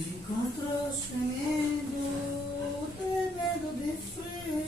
encontrou tremendo de frio.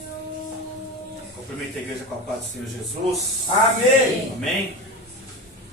Cumprimenta a igreja com a paz do Senhor Jesus. Amém. Amém.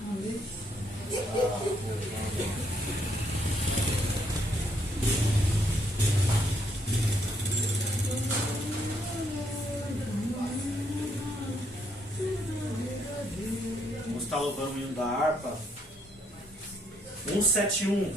Amém. Vamos estar louvando o hino da harpa. 171.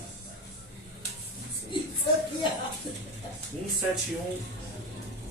Isso aqui é 171.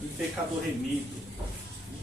Um pecador remido.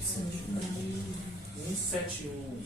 171. Um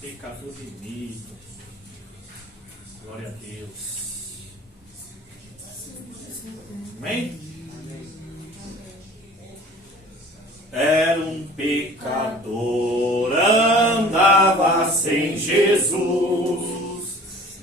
pecador remido. Glória a Deus. Amém? Era um pecador, andava sem Jesus,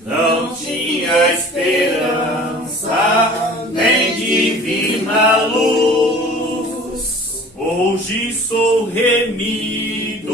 não tinha esperança, nem divina luz. Hoje sou remido,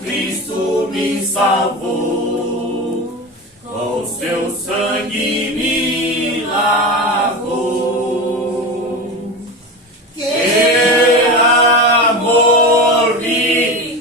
Cristo me salvou, com seu sangue me lavou.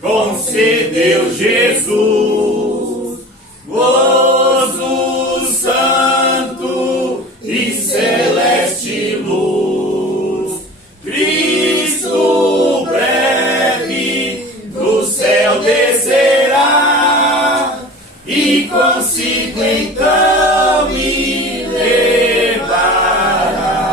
Concedeu Jesus, gozo santo e celeste luz. Cristo breve do céu descerá e consigo então me levará.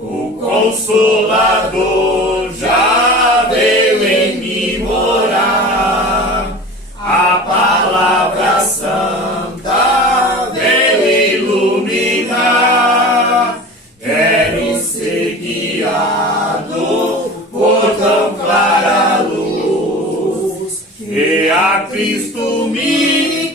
O Consolador já veio em mim morar, a palavra santa veio iluminar. Quero ser guiado por tão clara luz, que a Cristo me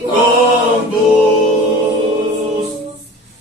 conduz.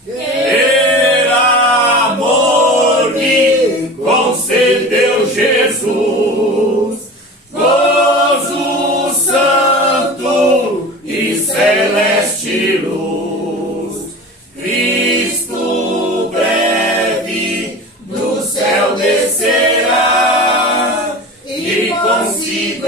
Ter amor me concedeu Jesus, gozo santo e celeste luz. Cristo breve do céu descerá e consigo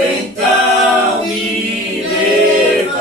então me levará.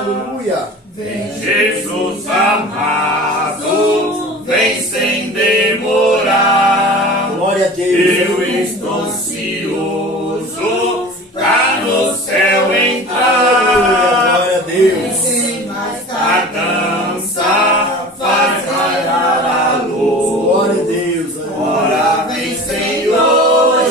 Aleluia. Vem Jesus amado, vem sem demorar. Glória a Deus. Eu estou ansioso pra no céu entrar. Glória a Deus. sem mais A dança faz raiar a luz. Glória a Deus. Ora vem, Senhor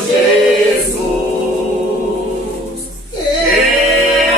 Jesus. Que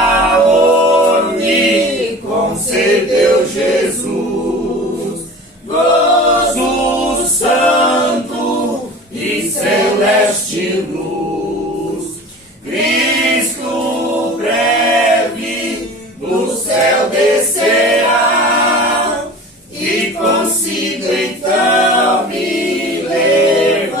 amor me concedeu Jesus, gozo santo e celeste luz. Cristo breve do céu descerá e consigo então me levará.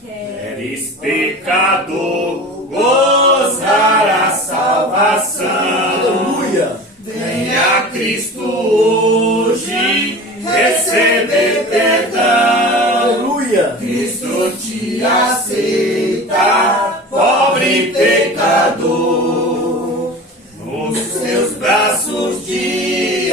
Queres pecador gozar a salvação? Aleluia. Venha Cristo hoje receber perdão. Aleluia. Cristo te aceita, pobre pecador, nos seus braços de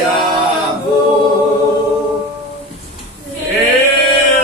amor. Ter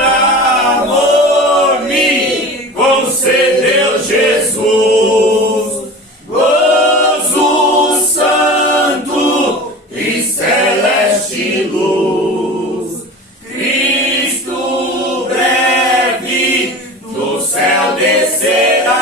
amor me concedeu Jesus, gozo santo e celeste luz. Cristo breve do céu descerá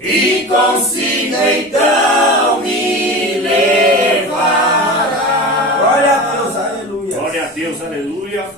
e consigo então me levará. Glória a Deus. Aleluia. Glória a Deus, aleluia.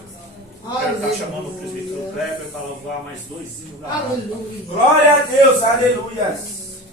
Quero estar Aleluia. chamando o presbítero Kleber para louvar mais 2 hinos da harpa. Aleluia. Glória a Deus. Aleluia.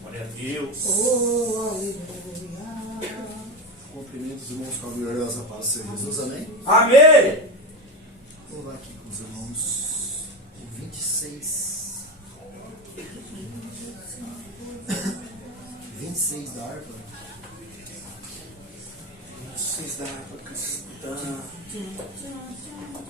Glória a Deus. Oh, aleluia. Cumprimento os irmãos com a gloriosa paz do Senhor Jesus, amém? Amém. Vou lá aqui com os irmãos o 26. 26 da harpa. 26 da harpa cristã.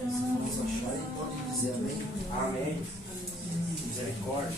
Vamos achar e podem dizer amém. Amém. Misericórdia.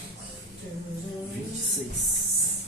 26.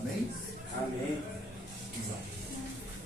Amém? Amém.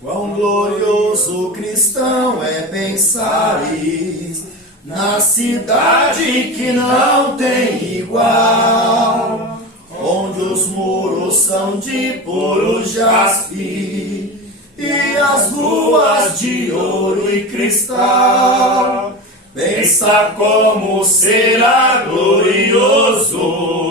Quão glorioso cristão é pensares na cidade que não tem igual, onde os muros são de puro jaspe e as ruas de ouro e cristal. Pensa como será glorioso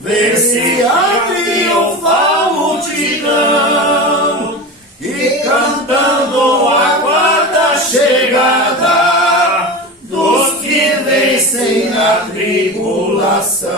ver-se a triunfal multidão e cantando aguarda a chegada dos que vencem a tribulação.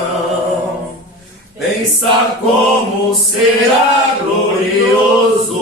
Pensa como será glorioso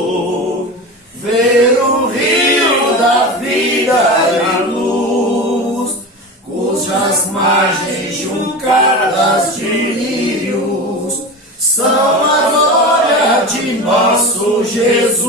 ver o rio da vida e luz, cujas margens juncadas de lírios são a glória de nosso Jesus.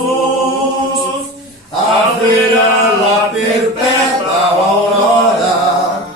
Haverá lá perpétua aurora,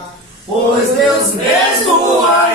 pois Deus mesmo a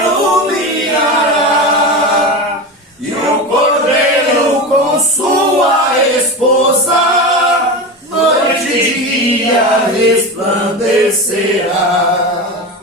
iluminará, e o cordeiro com sua esposa noite e dia resplandecerá.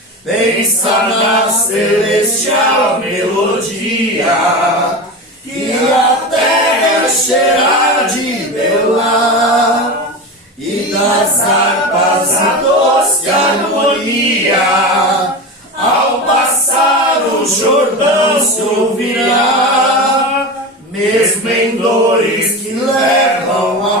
Pensa na celestial melodia, que a terra encherá de belar, e das harpas a doce harmonia, ao passar o Jordão se ouvirá. Mesmo em dores que levam à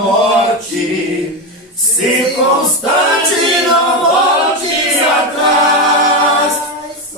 morte, se constante não voltes atrás.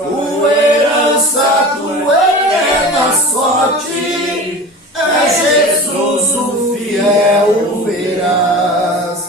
O herança tua eterna sorte é Jesus o fiel, o verás.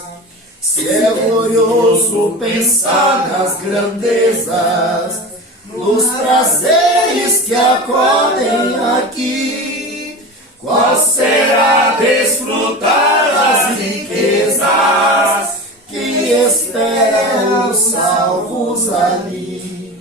Se é glorioso pensar nas grandezas, nos prazeres que acodem aqui, qual será desfrutar das riquezas que esperam os salvos ali?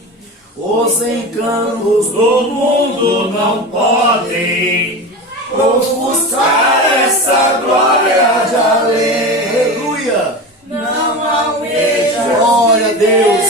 Os encantos do mundo não podem ofuscar essa glória de aleluia. Não almeja Glória a Deus,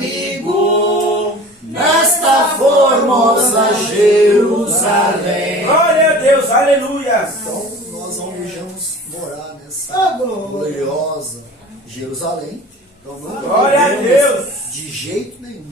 amigo, nesta formosa Jerusalém. Glória a Deus, aleluia. Então, nós almejamos morar nessa a glória. gloriosa Jerusalém. Então, não Glória a podemos Deus. de jeito nenhum.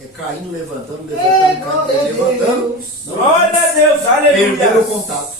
É caindo, levantando, É, levantando, glória a caindo, levantando. Deus. Não Glória a Deus, perder o aleluia. contato.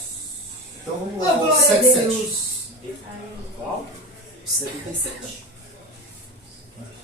Então vamos A lá, glória a 77. Deus. Qual? 77.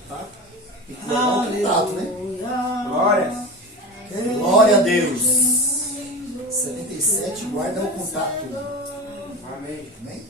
Tá? Tem que guardar o contato, né? Glória. Glória a Deus. 77, guarda o contato. Amém. Amém?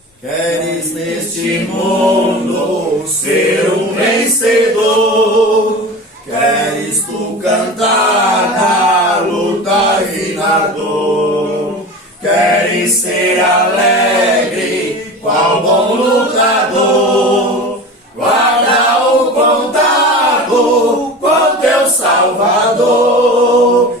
Queres neste mundo ser um vencedor? Queres tu cantar na luta e na dor? Queres ser alegre, qual bom lutador? Guarda o contato com teu Salvador.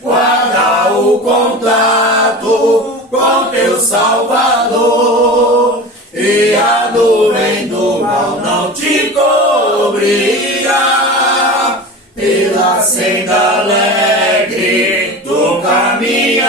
Guarda o contato com teu Salvador. E a nuvem do mal não te cobrirá. Pela senda alegre tu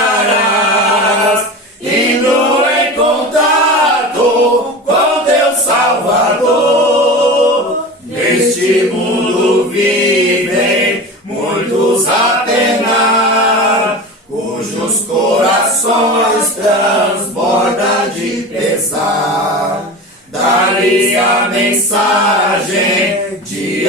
caminharás, indo em contato com teu Salvador. Neste mundo vivem muitos a penar, cujos corações transbordam de pesar. Dá-lhe a mensagem de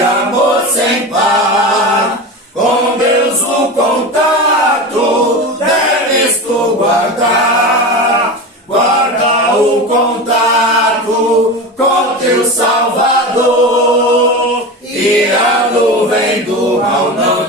amor sem par. Com Deus o contato deves tu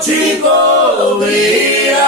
te cobrirá,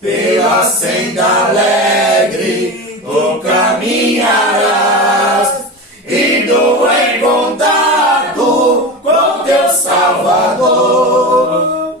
pela senda alegre tu caminharás, indo em contato com teu Salvador.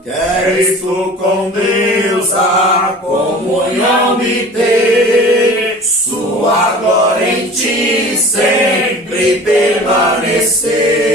Queres tu com Deus a comunhão obter, sua glória em ti sempre permanecer.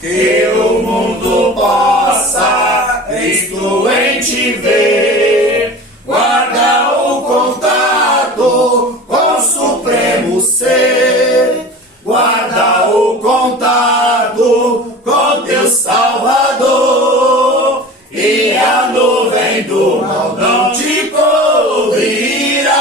Que o mundo possa Cristo em ti ver, guarda o contato com o supremo ser, guarda o contato com teu Salvador, e a nuvem do mal não te cobrirá,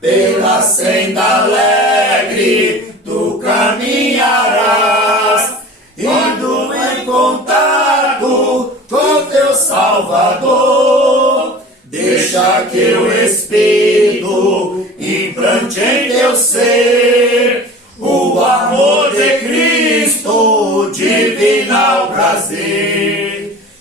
pela senda alegre tu caminharás, indo em contato com teu Salvador. Deixa que o Espírito implante em teu ser o amor de Cristo, divinal prazer.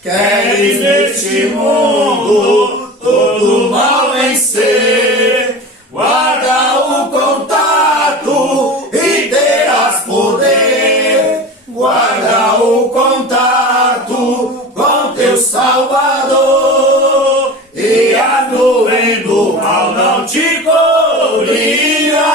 Queres neste mundo todo mal vencer, guarda o contato e terás poder, guarda o contato com teu Salvador, e a nuvem do mal não te cobrirá,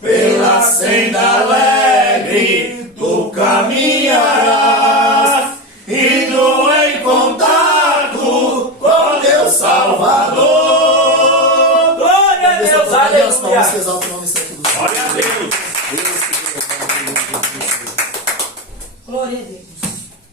pela senda alegre tu caminharás, indo em contato com teu Salvador. Glória a Deus, aleluia. Glória a Deus. Glória a Deus.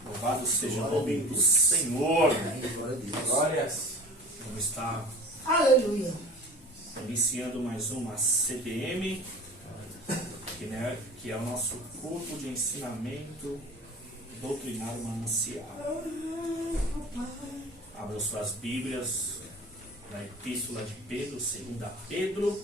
Louvado seja o nome do Senhor. Glórias. Vamos estar Aleluia. iniciando mais uma CBM, que é o nosso culto de ensinamento doutrinário manancial. Abra suas Bíblias na Epístola de Pedro, 2 Pedro,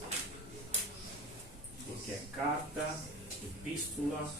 porque é carta, epístola,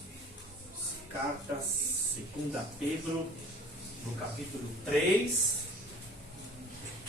carta, 2 Pedro, no capítulo 3,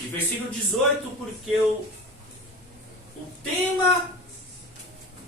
e versículo 18, porque o tema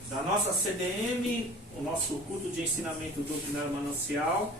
da nossa CDM, o nosso culto de ensinamento doutrinário manancial,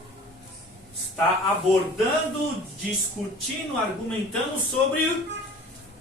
está abordando, discutindo, argumentando sobre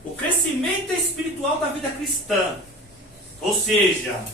o crescimento espiritual da vida cristã. Ou seja,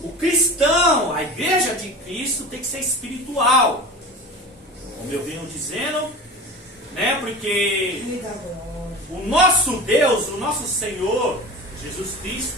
o cristão, a igreja de Cristo tem que ser espiritual. Como eu venho dizendo, né? Porque o nosso Deus, o nosso Senhor, Jesus Cristo,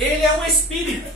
Ele é um Espírito.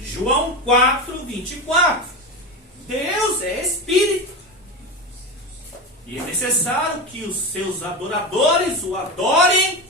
João 4, 24. Deus é Espírito. E é necessário que os seus adoradores o adorem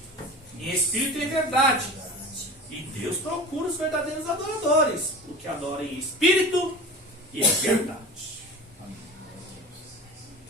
em Espírito e em verdade. E Deus procura os verdadeiros adoradores, o que adora em Espírito e em verdade.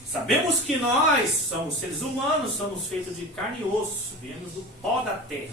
Sabemos que nós somos seres humanos, somos feitos de carne e osso, viemos do pó da terra,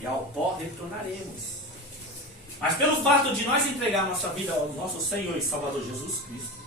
e ao pó retornaremos. Mas pelo fato de nós entregar nossa vida ao nosso Senhor e Salvador Jesus Cristo,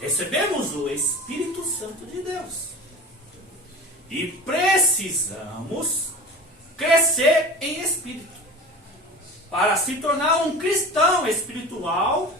recebemos o Espírito Santo de Deus. E precisamos crescer em espírito para se tornar um cristão espiritual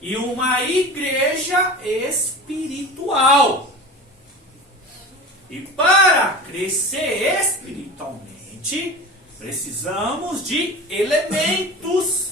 e uma igreja espiritual. E para crescer espiritualmente, precisamos de elementos,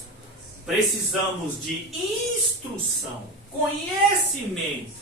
precisamos de instrução, conhecimento,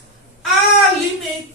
alimento,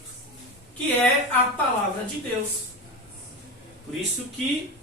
que é a palavra de Deus. Por isso que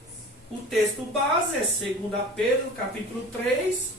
o texto base é 2 Pedro, capítulo 3,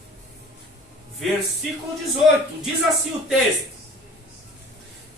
versículo 18. Diz assim o texto: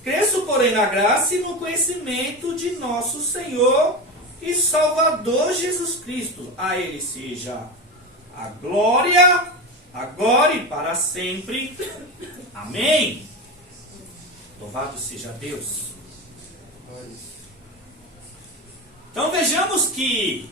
cresço, porém, na graça e no conhecimento de nosso Senhor e Salvador Jesus Cristo. A Ele seja a glória, agora e para sempre. Amém. Louvado seja Deus. Então vejamos que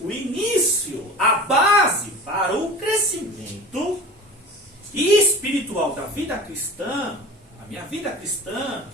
o início, a base para o crescimento e espiritual da vida cristã, a minha vida cristã,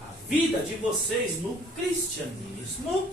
a vida de vocês no cristianismo,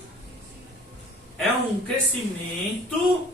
é um crescimento,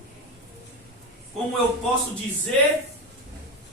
como eu posso dizer,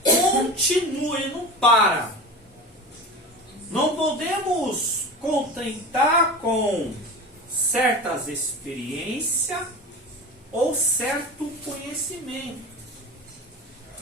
contínuo, e não para. Não podemos contentar com certas experiências ou certo conhecimento.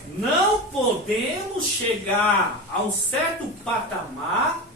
Não podemos chegar a um certo patamar,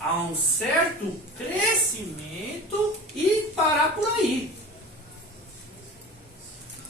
a um certo crescimento e parar por aí.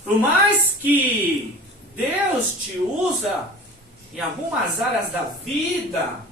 Por mais que Deus te usa em algumas áreas da vida,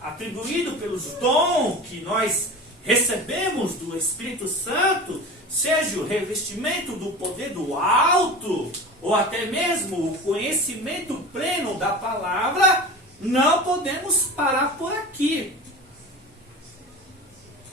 atribuído pelos dons que nós recebemos do Espírito Santo, seja o revestimento do poder do alto, ou até mesmo o conhecimento pleno da palavra, não podemos parar por aqui.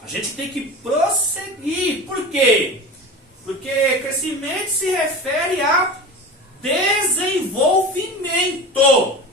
A gente tem que prosseguir. Por quê? Porque crescimento se refere a desenvolvimento.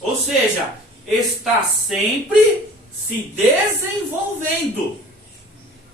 Ou seja, está sempre se desenvolvendo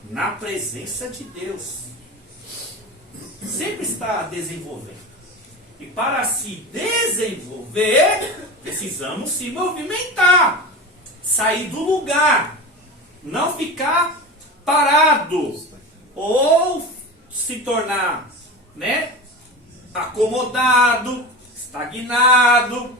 na presença de Deus. Sempre está desenvolvendo. E para se desenvolver, precisamos se movimentar, sair do lugar, não ficar parado ou se tornar, acomodado, estagnado,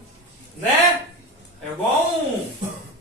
É igual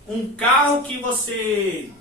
um carro que você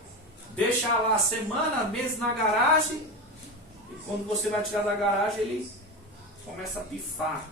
deixa lá semana, meses na garagem, e quando você vai tirar da garagem ele começa a pifar,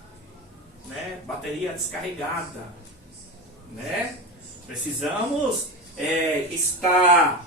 Bateria descarregada, Precisamos estar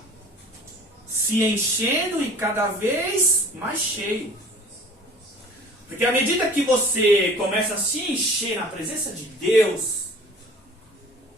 se enchendo e cada vez mais cheio. Porque à medida que você começa a se encher na presença de Deus,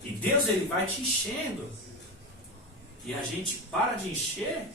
e Deus ele vai te enchendo, e a gente para de encher,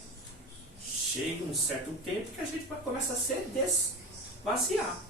chega um certo tempo que a gente começa a se desvaziar.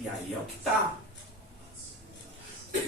E aí é o que está.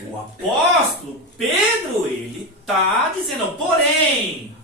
O apóstolo Pedro, ele está dizendo, porém,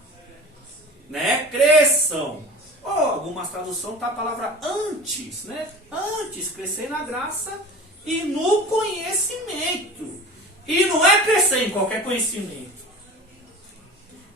cresçam. Ou algumas traduções está a palavra antes, Antes, crescer na graça e no conhecimento. E não é crescer em qualquer conhecimento.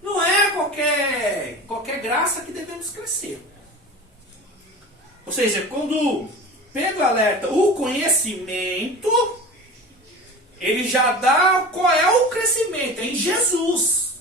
Não é qualquer graça que devemos crescer. Ou seja, quando Pedro alerta o conhecimento, ele já dá qual é o crescimento, é em Jesus.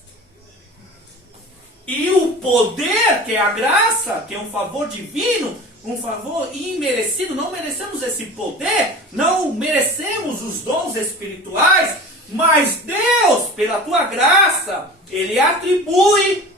E o poder, que é a graça, que é um favor divino, um favor imerecido, não merecemos esse poder, não merecemos os dons espirituais, mas Deus, pela tua graça, Ele atribui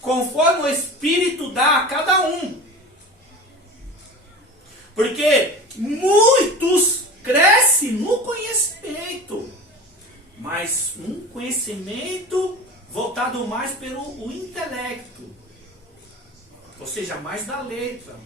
conforme o Espírito dá a cada um. Porque muitos crescem no conhecimento, mas um conhecimento voltado mais pelo intelecto, ou seja, mais da letra,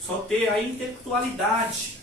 só ter a intelectualidade.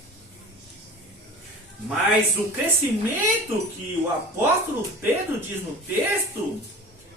Mas o crescimento que o apóstolo Pedro diz no texto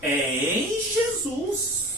é em Jesus,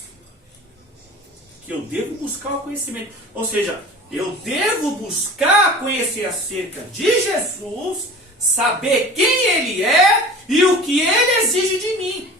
que eu devo buscar o conhecimento. Ou seja, eu devo buscar conhecer acerca de Jesus, saber quem Ele é e o que Ele exige de mim.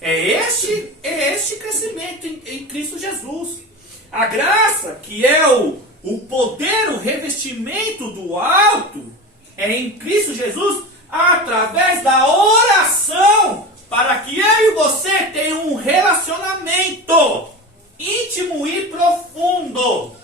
É este crescimento em Cristo Jesus. A graça, que é o poder, o revestimento do alto, é em Cristo Jesus, através da oração, para que eu e você tenham um relacionamento íntimo e profundo.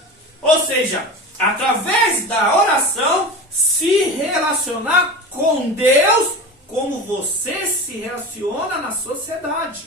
Ou seja, através da oração, se relacionar com Deus, como você se relaciona na sociedade,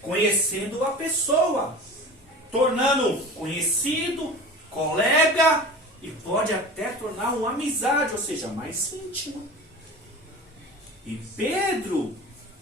conhecendo a pessoa, tornando conhecido, colega, e pode até tornar uma amizade, ou seja, mais íntima. E Pedro,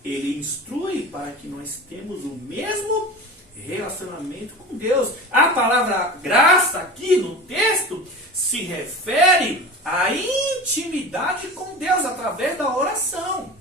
ele instrui para que nós temos o mesmo relacionamento com Deus. A palavra graça aqui no texto se refere à intimidade com Deus através da oração.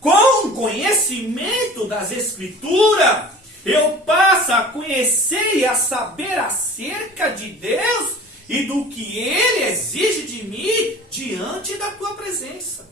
Com o conhecimento das Escrituras, eu passo a conhecer e a saber acerca de Deus e do que Ele exige de mim diante da tua presença.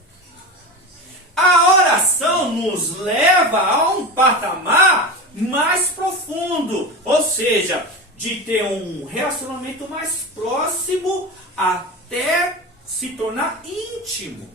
A oração nos leva a um patamar mais profundo, ou seja, de ter um relacionamento mais próximo até se tornar íntimo.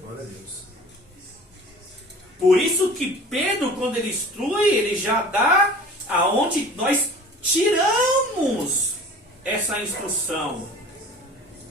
Glória a Deus. Por isso que Pedro, quando ele instrui, ele já dá aonde nós tiramos essa instrução,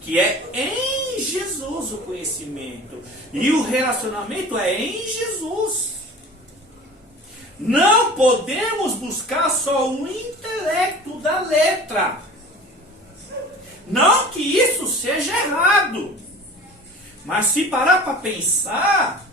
que é em Jesus o conhecimento. E o relacionamento é em Jesus. Não podemos buscar só o intelecto da letra. Não que isso seja errado. Mas se parar para pensar,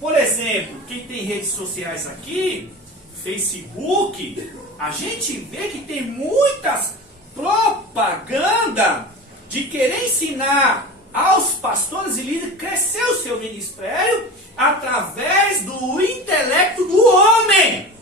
por exemplo, quem tem redes sociais aqui, Facebook, a gente vê que tem muitas propaganda de querer ensinar aos pastores e líderes a crescer o seu ministério através do intelecto do homem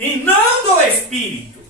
e não do Espírito.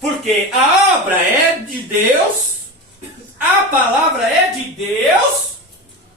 Porque a obra é de Deus, a palavra é de Deus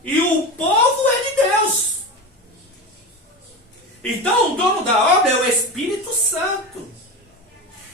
e o povo é de Deus. Então o dono da obra é o Espírito Santo.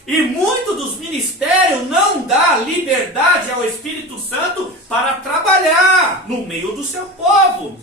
E muitos dos ministérios não dá liberdade ao Espírito Santo para trabalhar no meio do seu povo.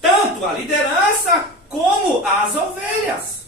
Tanto a liderança como as ovelhas.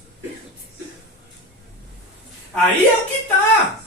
Aí é o que está.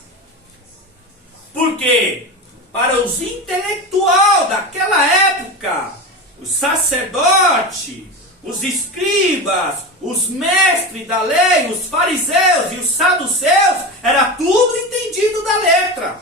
Porque para os intelectuais daquela época, os sacerdotes, os escribas, os mestres da lei, os fariseus e os saduceus, era tudo entendido da letra.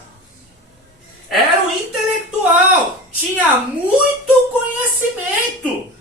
Era um intelectual, tinha muito conhecimento.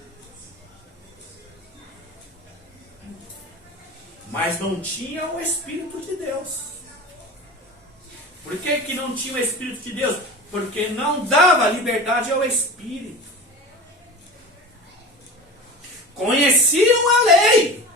Mas não tinha o Espírito de Deus. Por que não tinha o Espírito de Deus? Porque não dava liberdade ao Espírito. Conheciam a lei,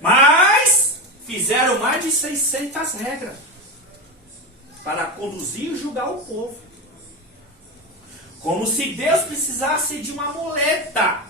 mas fizeram mais de 600 regras para conduzir e julgar o povo. Como se Deus precisasse de uma muleta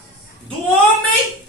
do homem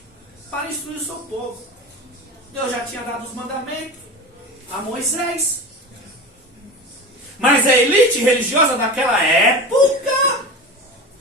para instruir o seu povo. Deus já tinha dado os mandamentos a Moisés. Mas a elite religiosa daquela época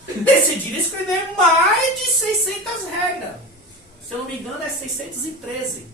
decidiram escrever mais de 600 regras. Se eu não me engano, é 613.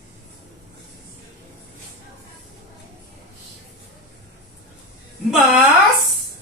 Mas,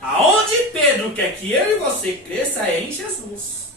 aonde Pedro quer que eu e você cresça é em Jesus.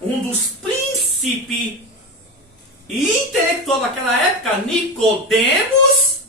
Um dos príncipes e intelectual daquela época, Nicodemos,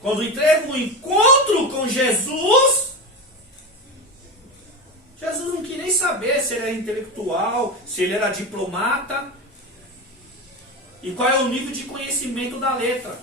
quando teve um encontro com Jesus, Jesus não queria nem saber se ele era intelectual, se ele era diplomata e qual é o nível de conhecimento da letra.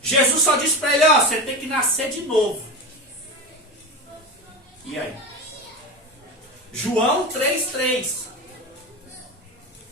Jesus só disse para ele, ó, você tem que nascer de novo. E aí? João 3,3.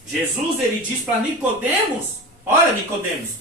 Jesus, ele diz para Nicodemos, olha Nicodemos,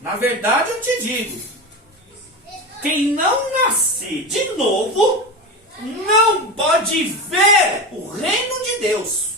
na verdade eu te digo, quem não nascer de novo, não pode ver o reino de Deus.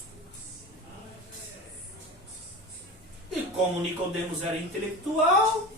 E como Nicodemos era intelectual,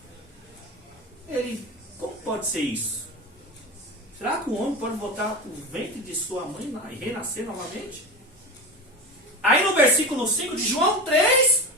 ele, como pode ser isso? Será que o homem pode voltar para o ventre de sua mãe e renascer novamente? Aí no versículo 5 de João 3,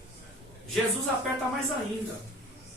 Jesus aperta mais ainda.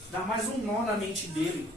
Dá mais um nó na mente dele.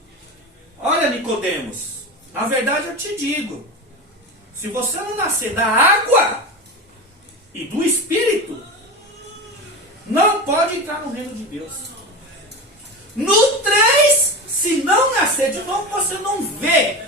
Olha, Nicodemos, na verdade eu te digo, se você não nascer da água e do Espírito, não pode entrar no reino de Deus. No 3, se não nascer de novo, você não vê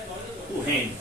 o reino.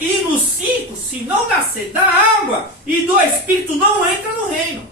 E no 5, se se não nascer da água e do Espírito, não entra no reino.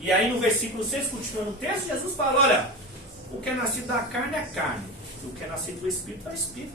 E aí no versículo 6, continuando o texto, Jesus fala, olha, o que é nascido da carne é carne, o que é nascido do Espírito é Espírito.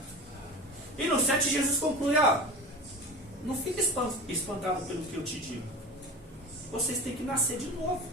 E no 7 Jesus conclui, ó, não fique espantado pelo que eu te digo. Vocês têm que nascer de novo.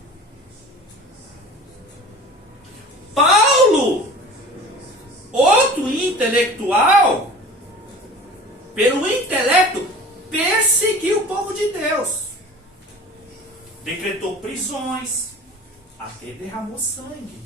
Paulo, outro intelectual, pelo intelecto, perseguiu o povo de Deus. Decretou prisões, até derramou sangue.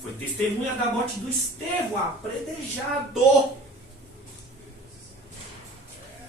Foi testemunha da morte do Estevão, apredejado.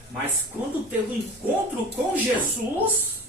Mas quando teve um encontro com Jesus,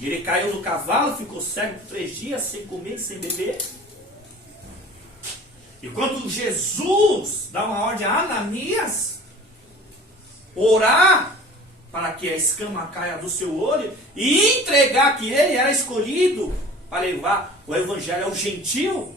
ele caiu do cavalo, ficou cego por 3 dias, sem comer, sem beber. E quando Jesus dá uma ordem a Ananias orar para que a escama caia do seu olho e entregar que ele era escolhido para levar o evangelho ao gentil,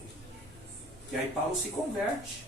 e aí Paulo se converte.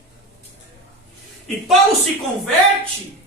E Paulo se converte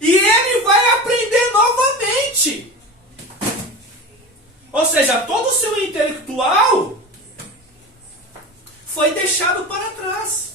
e ele vai aprender novamente. Ou seja, todo o seu intelectual foi deixado para trás.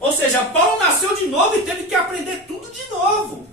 Ou seja, Paulo nasceu de novo e teve que aprender tudo de novo.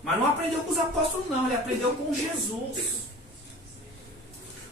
Mas não aprendeu com os apóstolos, não. Ele aprendeu com Jesus.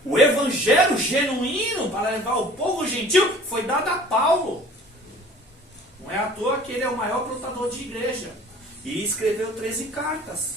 O evangelho genuíno para levar o povo gentil foi dado a Paulo. Não é à toa que ele é o maior plantador de igreja. E escreveu 13 cartas.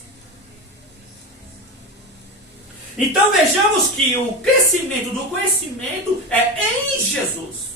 Então vejamos que o crescimento do conhecimento é em Jesus.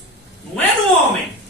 Não é no homem.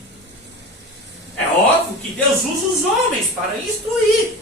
É óbvio que Deus usa os homens para instruir.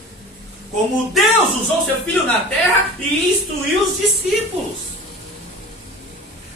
Como Deus usou seu Filho na terra e instruiu os discípulos.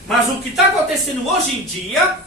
Mas o que está acontecendo hoje em dia,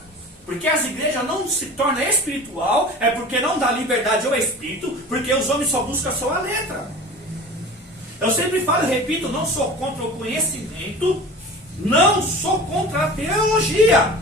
porque as igrejas não se tornam espiritual, é porque não dá liberdade ao Espírito, porque os homens só buscam só a letra. Eu sempre falo e repito, não sou contra o conhecimento, não sou contra a teologia.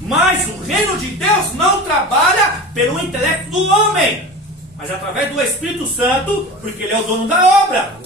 Mas o reino de Deus não trabalha pelo intelecto do homem, mas através do Espírito Santo, porque ele é o dono da obra.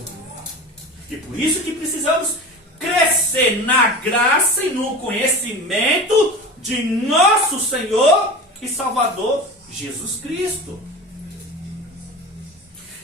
E por isso que precisamos crescer na graça e no conhecimento de nosso Senhor e Salvador Jesus Cristo.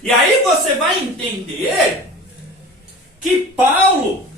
E aí você vai entender que Paulo,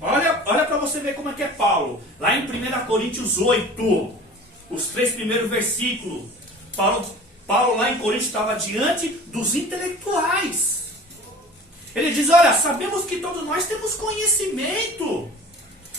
olha para você ver como é que é Paulo. Lá em 1 Coríntios 8, os 3 primeiros versículos, Paulo lá em Coríntios estava diante dos intelectuais. Ele diz, olha, sabemos que todos nós temos conhecimento,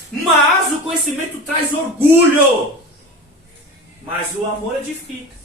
mas o conhecimento traz orgulho, mas o amor edifica.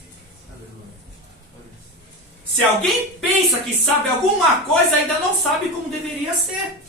Se alguém pensa que sabe alguma coisa, ainda não sabe como deveria ser.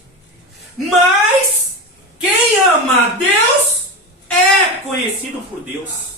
Mas quem ama a Deus é conhecido por Deus.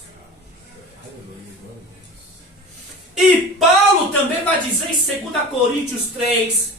E Paulo também vai dizer em 2 Coríntios 3,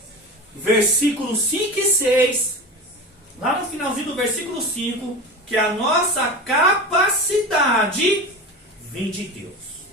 versículos 5 e 6, lá no finalzinho do versículo 5, que a nossa capacidade vem de Deus.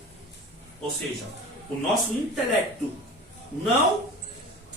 Ou seja, o nosso intelecto, não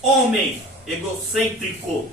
homem egocêntrico,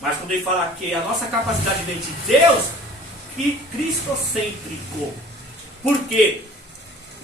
mas quando ele fala que a nossa capacidade vem de Deus, que cristocêntrico. Por quê?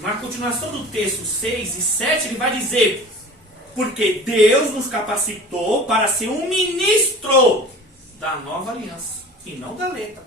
Na continuação do texto 6 e 7, ele vai dizer, porque Deus nos capacitou para ser um ministro da nova aliança, e não da letra.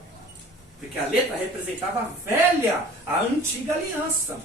Porque a letra representava a velha, a antiga aliança.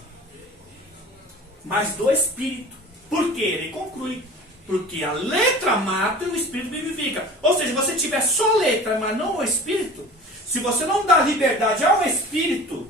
Mas do Espírito. Por quê? Ele conclui. Porque a letra mata e o Espírito vivifica. Ou seja, se você tiver só letra, mas não o Espírito, se você não dá liberdade ao Espírito,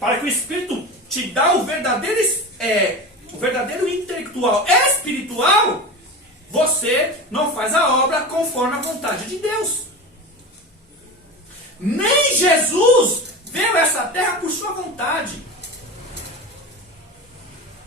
para que o Espírito te dá o verdadeiro intelectual espiritual, você não faz a obra conforme a vontade de Deus. Nem Jesus veio a essa terra por sua vontade.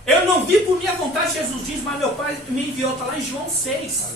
Eu não vi por minha vontade, Jesus diz, mas meu Pai me enviou, está lá em João 6.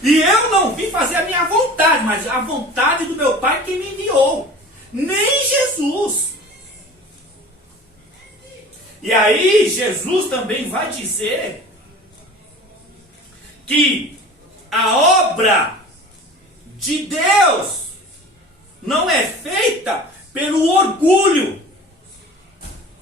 E eu não vim fazer a minha vontade, mas a vontade do meu Pai que me enviou. Nem Jesus. E aí Jesus também vai dizer que a obra de Deus não é feita pelo orgulho,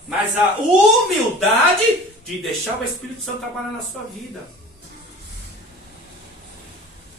mas a humildade de deixar o Espírito Santo trabalhar na sua vida.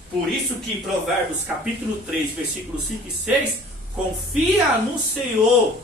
Por isso que Provérbios capítulo 3, versículos 5 e 6, confia no Senhor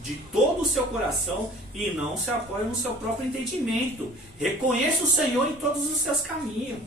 de todo o seu coração e não se apoia no seu próprio entendimento. Reconheça o Senhor em todos os seus caminhos.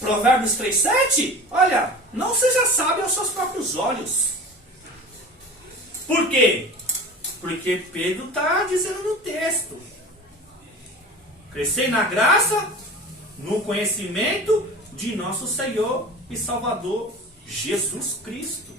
Provérbios 3, 7, olha, não seja sábio aos seus próprios olhos. Por quê? Porque Pedro está dizendo no texto: crescer na graça, no conhecimento de nosso Senhor e Salvador Jesus Cristo.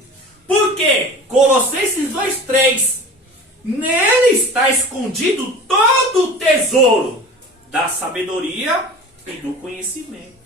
Por quê? Colossenses 2:3, nele está escondido todo o tesouro da sabedoria e do conhecimento.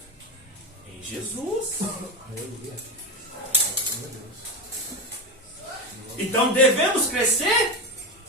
Em Jesus. Então devemos crescer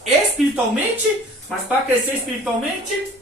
espiritualmente, mas para crescer espiritualmente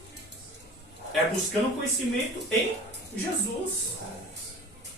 é buscando conhecimento em Jesus.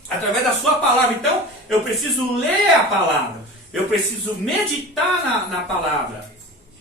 Através da sua palavra. Então, eu preciso ler a palavra. Eu preciso meditar na palavra.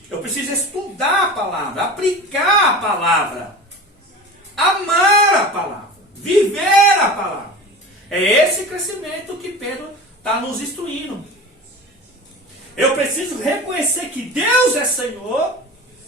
Eu preciso estudar a palavra, aplicar a palavra, amar a palavra, viver a palavra. É esse crescimento que Pedro está nos instruindo. Eu preciso reconhecer que Deus é Senhor.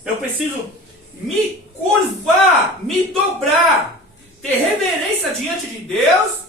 Eu preciso me curvar, me dobrar, ter reverência diante de Deus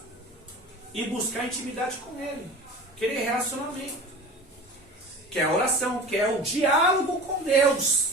e buscar intimidade com Ele. Querer relacionamento. Que é a oração, que é o diálogo com Deus.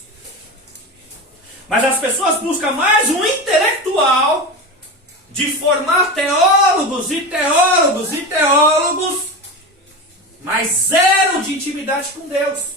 Mas as pessoas buscam mais um intelectual de formar teólogos e teólogos e teólogos, mas zero de intimidade com Deus.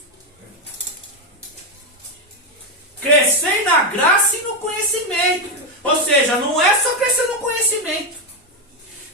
Crescer na graça e no conhecimento. Ou seja, não é só crescer no conhecimento.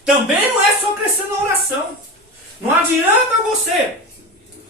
Também não é só crescer na oração. Não adianta você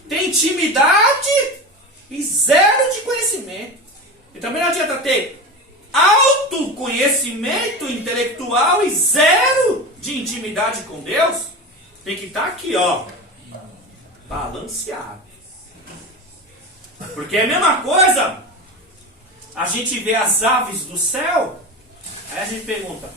ter intimidade e zero de conhecimento. E também não adianta ter autoconhecimento intelectual e zero de intimidade com Deus. Tem que estar aqui, ó, balanceado. Porque é a mesma coisa. A gente vê as aves do céu. Aí a gente pergunta: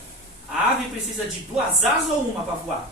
a ave precisa de 2 asas ou uma para voar?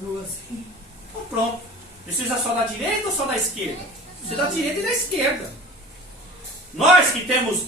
2. Então pronto. Precisa só da direita ou só da esquerda? Precisa da direita e da esquerda. Nós que temos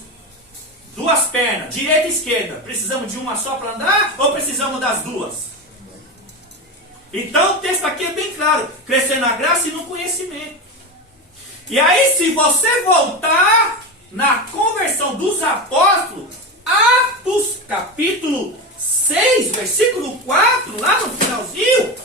2 pernas, direita e esquerda, precisamos de uma só para andar ou precisamos das 2? Então o texto aqui é bem claro: crescer na graça e no conhecimento. E aí, se você voltar na conversão dos apóstolos, Atos capítulo 6, versículo 4, lá no finalzinho,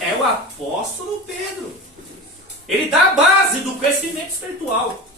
é o apóstolo Pedro. Ele dá a base do crescimento espiritual.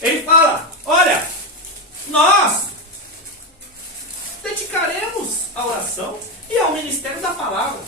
Ele fala: olha, nós dedicaremos à oração e ao ministério da palavra.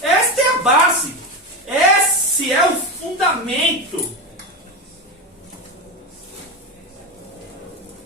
Esta é a base. Esse é o fundamento.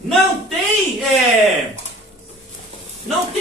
Não tem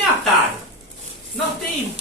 atalho. Não tem,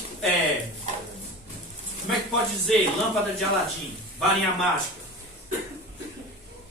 como é que pode dizer, lâmpada de Aladim, varinha mágica.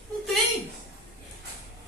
Não tem.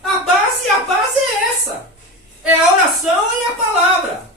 A base é essa. É a oração e a palavra.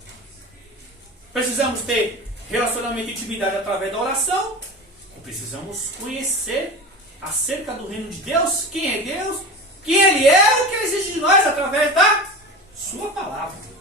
Precisamos ter relacionamento e intimidade através da oração. E precisamos conhecer acerca do reino de Deus, quem é Deus, quem Ele é, o que Ele exige de nós através da sua palavra.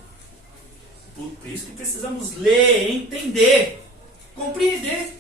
Por isso que precisamos ler, entender, compreender.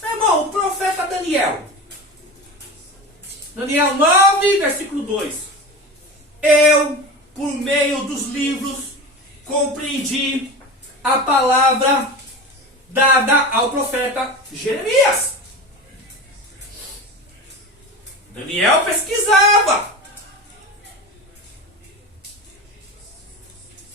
Meu irmão, o profeta Daniel. Daniel 9, versículo 2. Eu, por meio dos livros, compreendi a palavra dada ao profeta Jeremias. Daniel pesquisava.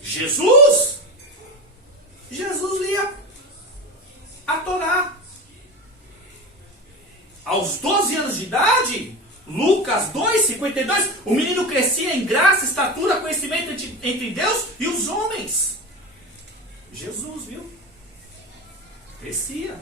Jesus lia a Torá. Aos 12 anos de idade, Lucas 2:52, o menino crescia em graça, estatura, conhecimento entre Deus e os homens. Jesus, viu? Crescia.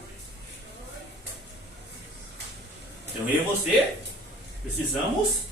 Então eu e você precisamos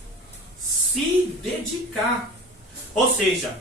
se dedicar. Ou seja,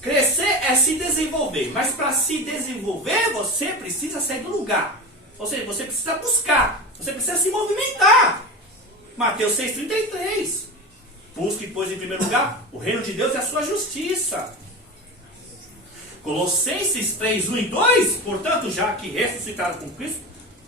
crescer é se desenvolver. Mas para se desenvolver, você precisa sair do lugar. Ou seja, você precisa buscar. Você precisa se movimentar. Mateus 6,33. Busque, pois, em primeiro lugar o reino de Deus e a sua justiça. Colossenses 3:1 e 2. Portanto, já que ressuscitaram com Cristo,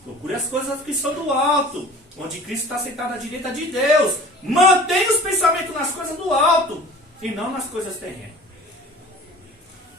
procure as coisas que são do alto, onde Cristo está sentado à direita de Deus. Mantenha os pensamentos nas coisas do alto e não nas coisas terrenas.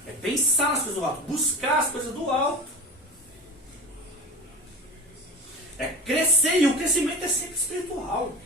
É pensar nas coisas do alto, buscar as coisas do alto. É crescer, e o crescimento é sempre espiritual.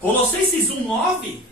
Colossenses 1:9,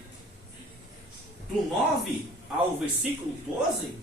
do 9 ao versículo 12,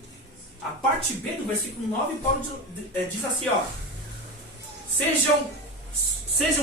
a parte B do versículo 9, Paulo diz assim, ó: sejam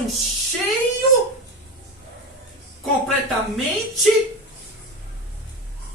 cheios completamente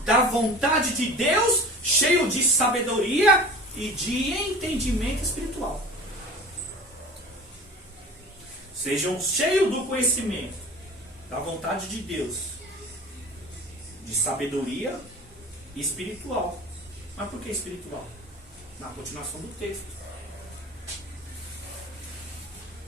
da vontade de Deus, cheio de sabedoria e de entendimento espiritual. Sejam cheios do conhecimento da vontade de Deus, de sabedoria espiritual. Mas por que espiritual? Na continuação do texto.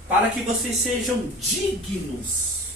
Para que vocês sejam dignos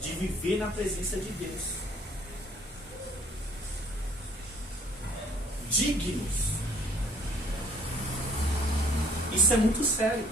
de viver na presença de Deus. Dignos. Isso é muito sério.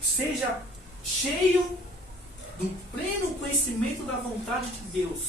Seja cheio do pleno conhecimento da vontade de Deus,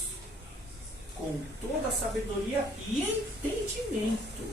com toda a sabedoria e entendimento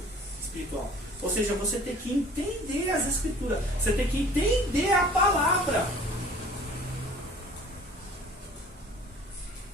espiritual. Ou seja, você tem que entender as Escrituras, você tem que entender a palavra,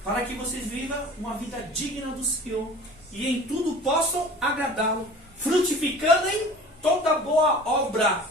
para que vocês vivam uma vida digna do Senhor e em tudo possam agradá-lo, frutificando em toda boa obra,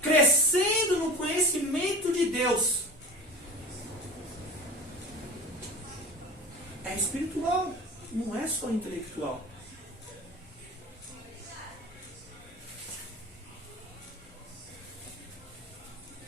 crescendo no conhecimento de Deus. É espiritual, não é só intelectual.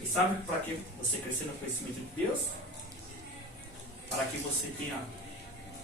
E sabe para que você crescer no conhecimento de Deus? Para que você tenha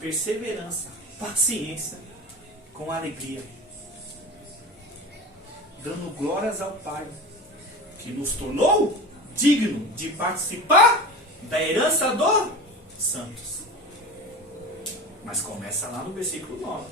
perseverança, paciência, com alegria, dando glórias ao Pai, que nos tornou digno de participar da herança dos santos. Mas começa lá no versículo 9.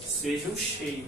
Sejam cheios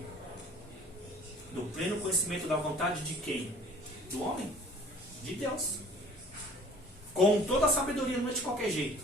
do pleno conhecimento da vontade de quem? Do homem? De Deus. Com toda a sabedoria, não é de qualquer jeito.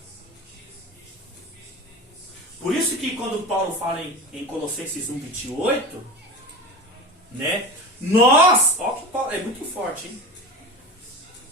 Por isso que quando Paulo fala em Colossenses 1:28, né? Nós, ó que Paulo, é muito forte, hein?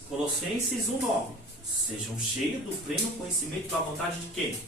Colossenses 1:9. Sejam cheios do pleno conhecimento da vontade de quem?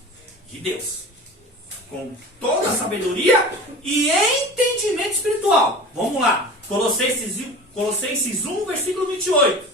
De Deus. Com toda a sabedoria e entendimento espiritual. Vamos lá. Colossenses 1, versículo 28.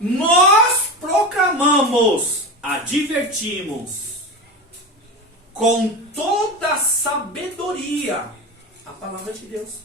Nós proclamamos, advertimos, com toda a sabedoria, a palavra de Deus.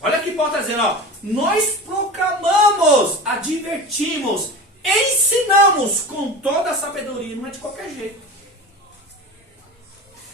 Olha aqui Paulo está dizendo, ó. Nós proclamamos, advertimos, ensinamos com toda a sabedoria, não é de qualquer jeito.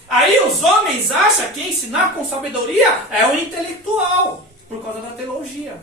Aí os homens acham que ensinar com sabedoria é o intelectual, por causa da teologia.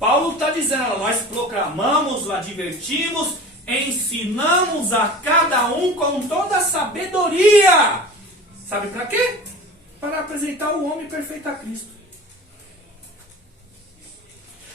Paulo está dizendo, nós proclamamos, advertimos, ensinamos a cada um com toda a sabedoria. Sabe para quê? Para apresentar o homem perfeito a Cristo.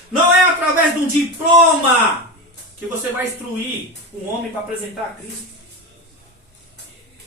Não é através de um diploma que você vai instruir um homem para apresentar a Cristo.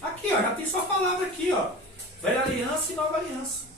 Aqui, ó, já tem sua palavra aqui, ó. Velha aliança e nova aliança.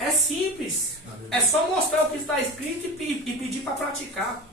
É simples. É só mostrar o que está escrito e pedir para praticar.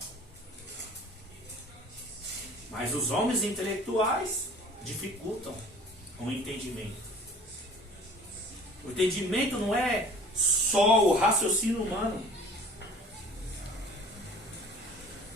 Mas os homens intelectuais dificultam o entendimento. O entendimento não é só o raciocínio humano.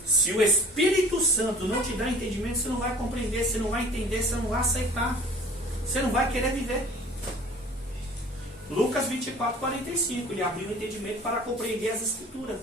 Se o Espírito Santo não te dá entendimento, você não vai compreender, você não vai entender, você não vai aceitar. Você não vai querer viver. Lucas 24, 45. Ele abriu o entendimento para compreender as Escrituras.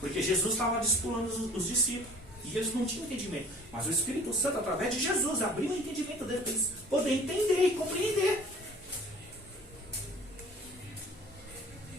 Porque Jesus estava discipulando os discípulos. E eles não tinham entendimento. Mas o Espírito Santo, através de Jesus, abriu o entendimento deles para eles poderem entender e compreender.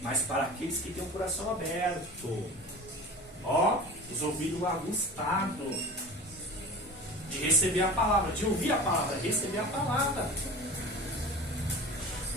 Mas para aqueles que têm o coração aberto, ó, os ouvidos aguçados, de receber a palavra, de ouvir a palavra, receber a palavra.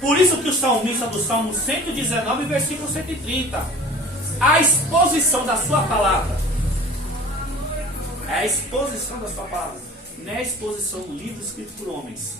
Por isso que o salmista do Salmo 119, versículo 130, a exposição da sua palavra, é a exposição da sua palavra, não é a exposição do livro escrito por homens.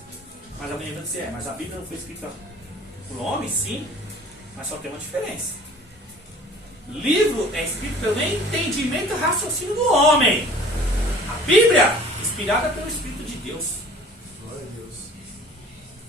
Mas a minha vai dizer, mas a Bíblia não foi escrita por homens, sim, mas só tem uma diferença. Livro é escrito pelo entendimento e raciocínio do homem. A Bíblia, inspirada pelo Espírito de Deus. Glória a Deus.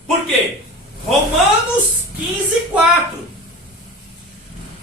Por quê? Romanos 15, 4.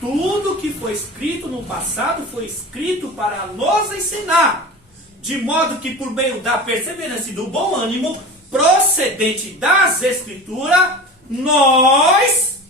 Tudo que foi escrito no passado foi escrito para nos ensinar, de modo que por meio da perseverança e do bom ânimo procedente das Escrituras, nós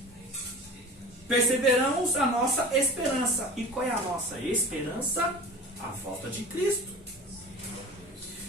perseveramos a nossa esperança. E qual é a nossa esperança? A volta de Cristo.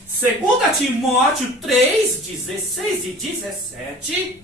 2 Timóteo 3, 16 e 17.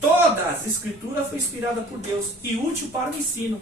Todas as Escrituras foi inspirada por Deus e útil para o ensino,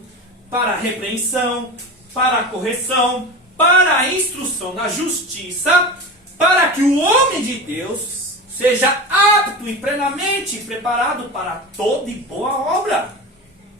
para a repreensão, para a correção, para a instrução na justiça, para que o homem de Deus seja apto e plenamente preparado para toda e boa obra.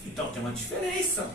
Então tem uma diferença.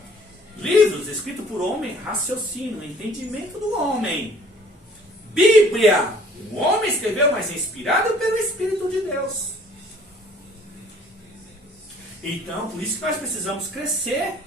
Livros escritos por homem, raciocínio, entendimento do homem. Bíblia, o homem escreveu, mas é inspirado pelo Espírito de Deus. Então, por isso que nós precisamos crescer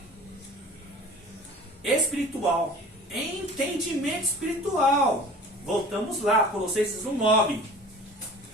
espiritual, entendimento espiritual. Voltamos lá, Colossenses 1:9.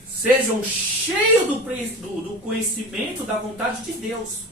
Sejam cheios do conhecimento da vontade de Deus,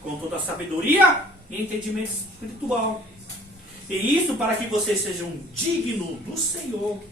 com toda a sabedoria e entendimento espiritual. E isso para que vocês sejam dignos do Senhor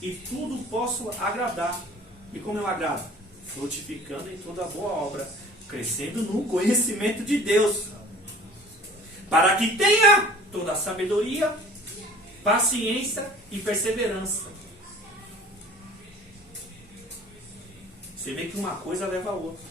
e tudo possa agradar. E como eu agrado? Frutificando em toda boa obra, crescendo no conhecimento de Deus, para que tenha toda a sabedoria, paciência e perseverança. Você vê que uma coisa leva a outra.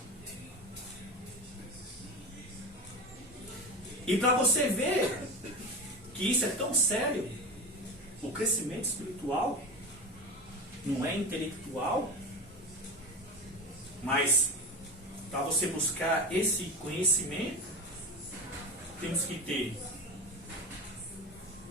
E para você ver que isso é tão sério, o crescimento espiritual não é intelectual, mas para você buscar esse conhecimento, temos que ter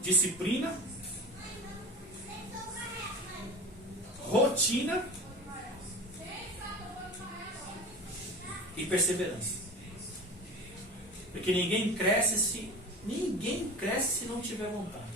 disciplina, rotina e perseverança. Porque ninguém cresce se não tiver vontade.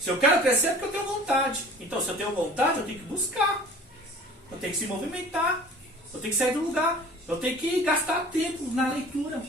Se eu quero crescer é porque eu tenho vontade. Então, se eu tenho vontade, eu tenho que buscar. Eu tenho que se movimentar. Eu tenho que sair do lugar. Eu tenho que gastar tempo na leitura.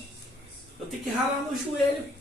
Eu tenho que ralar meu joelho.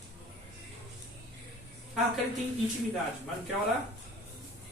Ah, eu quero ter intimidade, mas não quero orar.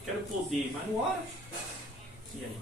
Quero poder, mas não ora. E aí?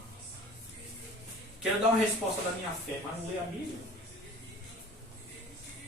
Quero dar uma resposta da minha fé, mas não lê a Bíblia.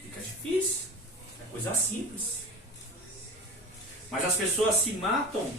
Fica difícil. É coisa simples. Mas as pessoas se matam,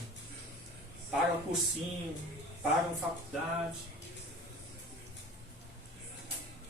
pagam cursinho, pagam faculdade.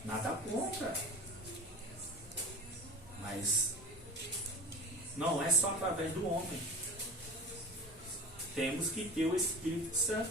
Nada contra. Mas não é só através do homem. Temos que ter o Espírito Santo.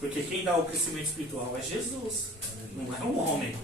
Porque quem dá o crescimento espiritual é Jesus, não é um homem.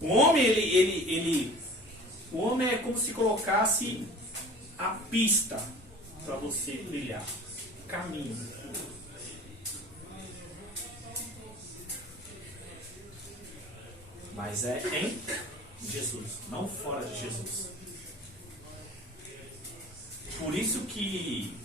O homem, o homem é como se colocasse a pista para você trilhar, caminho. Mas é em Jesus, não fora de Jesus. Por isso que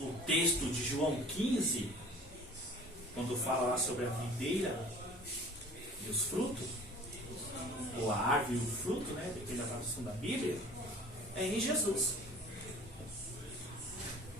o texto de João 15, quando fala lá sobre a videira e os frutos, ou a árvore e o fruto, né, depende da tradução da Bíblia, é em Jesus.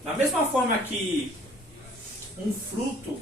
Da mesma forma que um fruto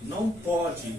não pode,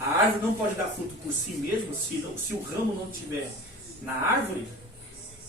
a árvore não pode dar fruto por si mesmo, se o ramo não estiver na árvore,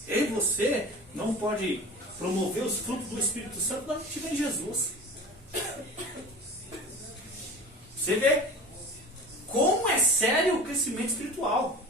eu e você não pode promover os frutos do Espírito Santo se não estiver em Jesus. Você vê como é sério o crescimento espiritual.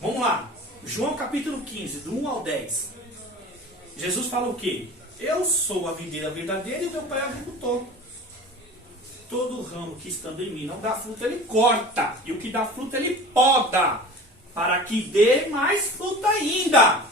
Vamos lá, João capítulo 15, do 1 ao 10. Jesus fala o quê? Eu sou a videira verdadeira e o meu pai é o agricultor. Todo ramo que estando em mim não dá fruto, ele corta. E o que dá fruto, ele poda, para que dê mais fruto ainda.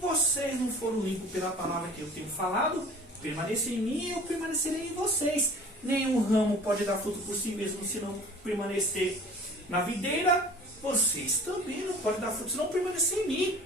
Vocês não foram limpos pela palavra que eu tenho falado, permaneçam em mim e eu permanecerei em vocês. Nenhum ramo pode dar fruto por si mesmo se não permanecer na videira. Vocês também não podem dar fruto se não permanecer em mim.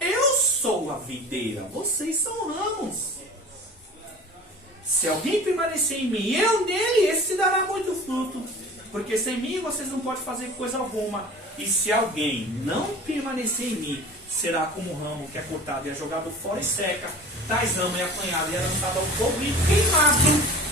Eu sou a videira, vocês são ramos. Se alguém permanecer em mim e eu nele, esse se dará muito fruto. Porque sem mim vocês não podem fazer coisa alguma. E se alguém não permanecer em mim, será como um ramo que é cortado e é jogado fora e seca. Tais ramo é apanhado e é lançado ao fogo e queimado.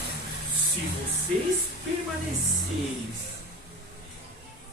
Se vocês permanecerem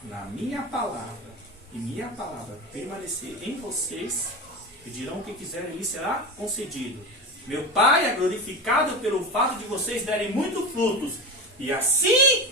na minha palavra, e minha palavra permanecer em vocês, pedirão o que quiserem e lhes será concedido. Meu Pai é glorificado pelo fato de vocês derem muitos frutos, e assim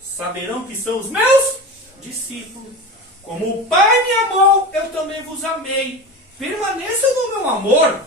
saberão que são os meus discípulos. Como o Pai me amou, eu também vos amei. Permaneçam no meu amor.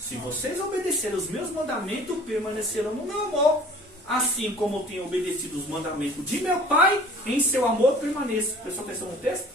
Se vocês obedecerem os meus mandamentos, permanecerão no meu amor. Assim como eu tenho obedecido os mandamentos de meu Pai, em seu amor permaneço. Prestou atenção no texto?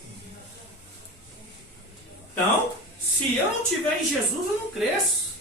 Então, se eu não estiver em Jesus, eu não cresço.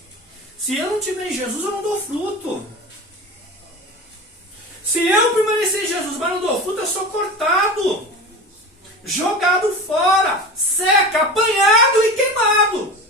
Se eu não estiver em Jesus, eu não dou fruto. Se eu permanecer em Jesus, mas não dou fruto, eu sou cortado, jogado fora, seca, apanhado e queimado.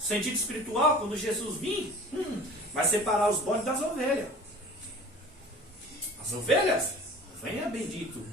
Sentido espiritual, quando Jesus vir, vai separar os bodes das ovelhas. As ovelhas, venha bendito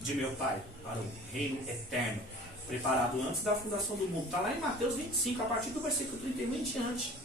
de meu Pai para o reino eterno, preparado antes da fundação do mundo. Está lá em Mateus 25, a partir do versículo 31 em diante.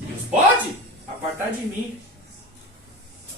E os bodes, apartar de mim,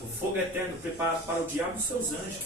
o fogo eterno preparado para o diabo e seus anjos.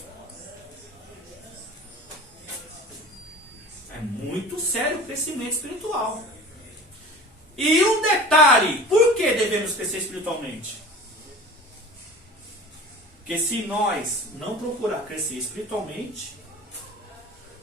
É muito sério o crescimento espiritual. E um detalhe, por que devemos crescer espiritualmente? Porque se nós não procurar crescer espiritualmente,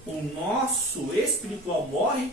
o nosso espiritual morre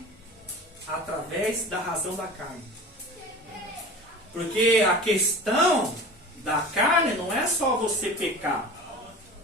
através da razão da carne. Porque a questão da carne não é só você pecar.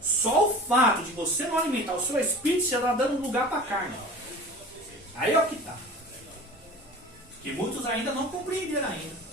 Só o fato de você não alimentar o seu espírito, você está dando lugar para a carne. Aí é o que está. Que muitos ainda não compreenderam ainda.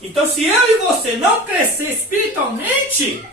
Então, se eu e você não crescer espiritualmente,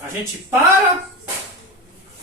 a gente para,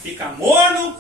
fica morno,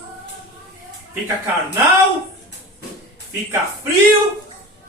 fica carnal, fica frio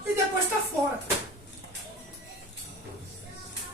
e depois está fora.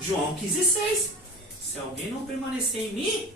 João 15,6. Se alguém não permanecer em mim,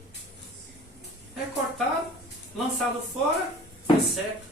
é cortado, lançado fora e seca.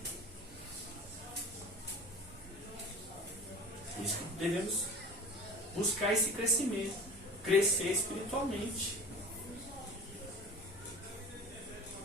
Por isso que devemos buscar esse crescimento, crescer espiritualmente.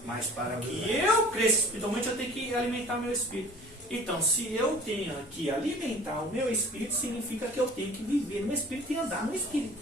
Mas para que eu cresça espiritualmente, eu tenho que alimentar meu espírito. Então, se eu tenho que alimentar o meu espírito, significa que eu tenho que viver no espírito e andar no espírito.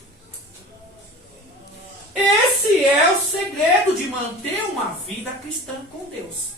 Esse é o segredo de manter uma vida cristã com Deus.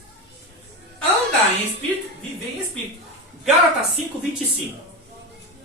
Andar em espírito, viver em espírito. Gálatas 5:25.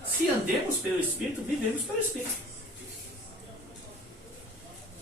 Se andemos pelo espírito, vivemos pelo espírito.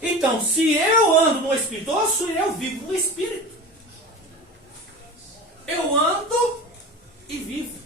Então, se eu ando no espírito, ou se eu vivo no espírito, eu ando e vivo.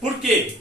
Por quê?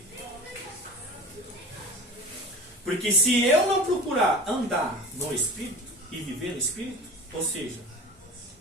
Porque se eu não procurar andar no espírito e viver no espírito, ou seja,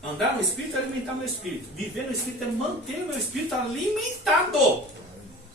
Andar no Espírito é alimentar meu Espírito. Viver no Espírito é manter o meu Espírito alimentado.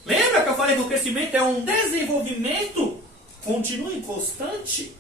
Lembra que eu falei que o crescimento é um desenvolvimento contínuo e constante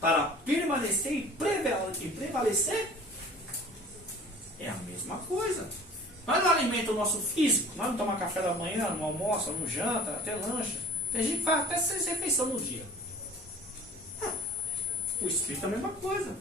para permanecer e prevalecer? É a mesma coisa. Nós não alimentamos o nosso físico. Nós não tomamos café da manhã, não almoça, não janta, até lancha. Tem gente que faz até 6 refeições no dia. O Espírito é a mesma coisa.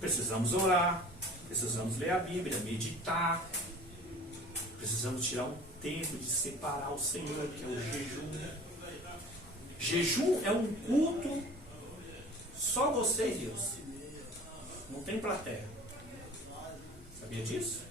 Precisamos orar, precisamos ler a Bíblia, meditar, precisamos tirar um tempo de separar o Senhor, que é o jejum. Jejum é um culto só você e Deus. Não tem plateia. Sabia disso?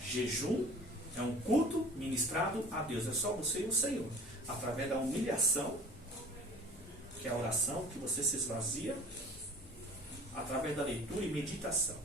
Jejum é um culto ministrado a Deus. É só você e o Senhor. Através da humilhação, que é a oração, que você se esvazia, através da leitura e meditação.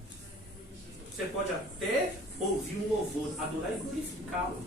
Você pode até ouvir um louvor, adorar e glorificá-lo,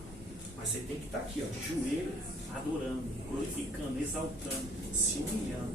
mas você tem que estar aqui, ó, de joelho, adorando, glorificando, exaltando, se humilhando,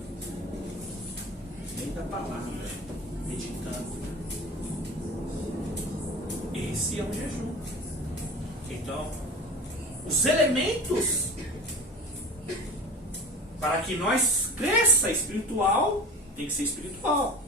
dentro da palavra, meditando. Esse é um jejum. Então, os elementos para que nós cresça espiritual, tem que ser espiritual.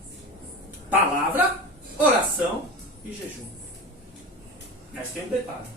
Palavra, oração e jejum. Mas tem um detalhe.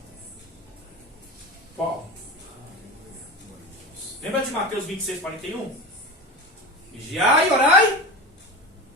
Qual? Lembra de Mateus 26, 41? Vigiai e orai,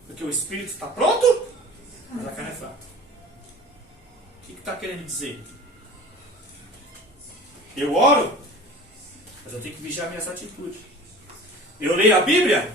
porque o espírito está pronto, mas a carne é fraca. O que está querendo dizer? Eu oro, mas eu tenho que vigiar minhas atitudes. Eu leio a Bíblia,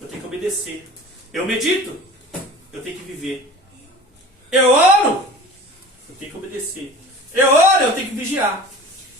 eu tenho que obedecer. Eu medito, eu tenho que viver. Eu oro, eu tenho que obedecer. Eu oro, eu tenho que vigiar.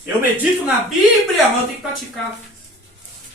Eu medito na Bíblia, mas eu tenho que praticar.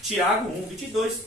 Tiago 1, 22.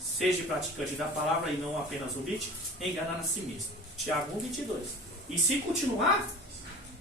Seja praticante da palavra e não apenas ouvinte, enganar a si mesmo. Tiago 1, 22. E se continuar,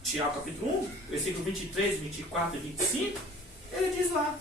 Tiago capítulo 1, versículo 23, 24 e 25, ele diz lá: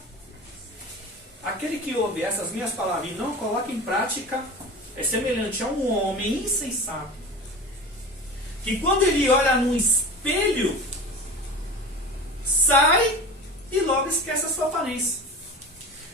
aquele que ouve essas minhas palavras e não coloca em prática é semelhante a um homem insensato, que quando ele olha num espelho, sai e logo esquece a sua aparência.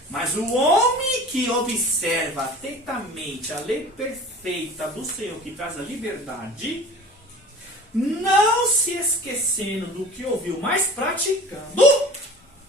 Mas o homem que observa atentamente a lei perfeita do Senhor, que traz a liberdade, não se esquecendo do que ouviu, mas praticando,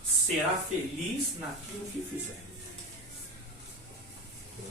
será feliz naquilo que fizer.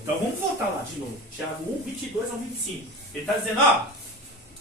Então vamos voltar lá de novo. Tiago 1, 22 ao 25. Ele está dizendo, ó,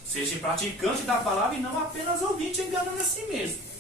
seja praticante da palavra e não apenas ouvinte, enganando a si mesmo.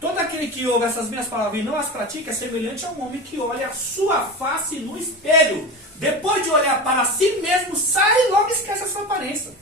Todo aquele que ouve essas minhas palavras e não as pratica é semelhante a um homem que olha a sua face no espelho. Depois de olhar para si mesmo, sai e logo esquece a sua aparência.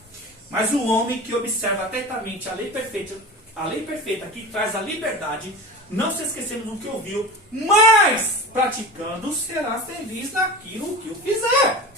Mas o homem que observa atentamente a lei perfeita que traz a liberdade, não se esquecendo do que ouviu, mas praticando, será feliz naquilo que o fizer.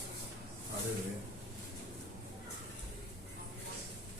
Aleluia.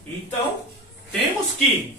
Então, temos que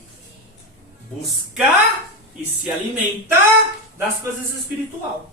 buscar e se alimentar das coisas espirituais.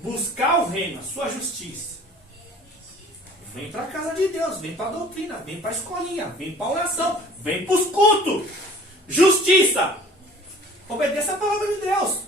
Buscar o reino, a sua justiça. Vem para a casa de Deus, vem para a doutrina, vem para a escolinha, vem para a oração, vem para os cultos. Justiça. Obedeça a palavra de Deus.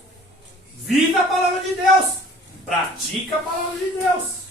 Viva a palavra de Deus. Pratica a palavra de Deus.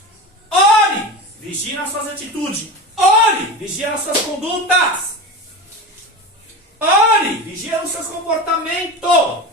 Ore. Vigie nas suas atitudes. Ore. Vigie nas suas condutas. Ore. Vigie nos seus comportamentos.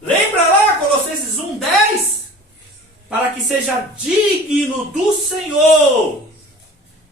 Lembra lá Colossenses 1:10? Para que seja digno do Senhor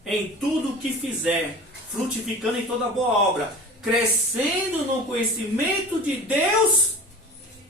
em tudo o que fizer, frutificando em toda boa obra, crescendo no conhecimento de Deus,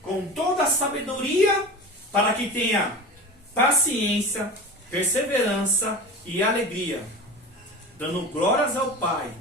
com toda a sabedoria, para que tenha paciência, perseverança e alegria, dando glórias ao Pai,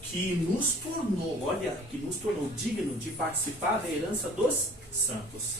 que nos tornou digno de participar da herança dos santos,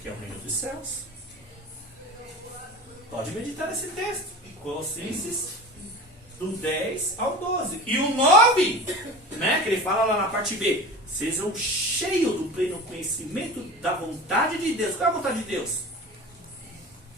que é o reino dos céus. Pode meditar nesse texto, Colossenses do 10 ao 12. E o 9, né, que ele fala lá na parte B, sejam cheios do pleno conhecimento da vontade de Deus. Qual é a vontade de Deus?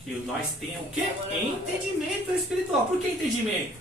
Que nós tenhamos o quê? Entendimento espiritual. Por que entendimento?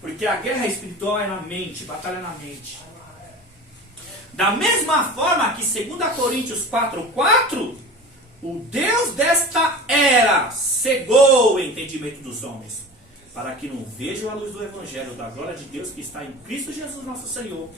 Porque a guerra espiritual é na mente, batalha na mente. Da mesma forma que 2 Coríntios 4:4, o Deus desta era cegou o entendimento dos homens, para que não vejam a luz do Evangelho da glória de Deus que está em Cristo Jesus nosso Senhor.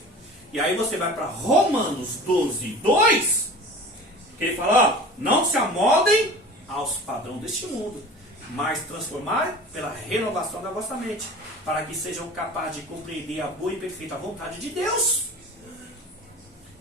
E aí você vai para Romanos 12:2, que ele fala, ó, não se amoldem aos padrões deste mundo, mas transformar pela renovação da vossa mente, para que sejam capazes de compreender a boa e perfeita vontade de Deus.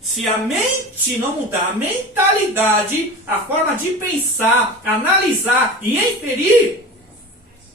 Se a mente não mudar, a mentalidade, a forma de pensar, analisar e inferir,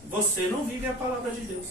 você não vive a palavra de Deus.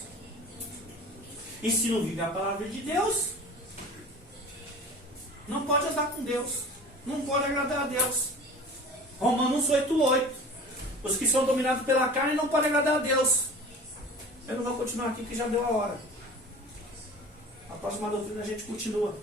E se não vive a palavra de Deus, não pode andar com Deus, não pode agradar a Deus. Romanos 8:8. Os que são dominados pela carne não podem agradar a Deus. Eu não vou continuar aqui que já deu a hora. A próxima doutrina a gente continua.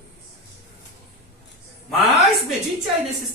Mas medite aí nesses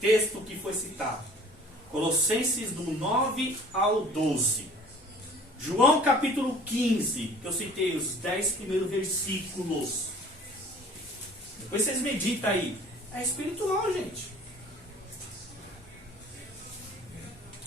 textos que foi citado. Colossenses do 9 ao 12. João capítulo 15, que eu citei os 10 primeiros versículos. Depois vocês meditam aí. É espiritual, gente.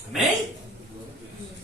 Amém?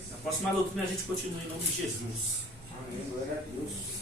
Na próxima doutrina a gente continua em nome de Jesus. Amém, glória a Deus.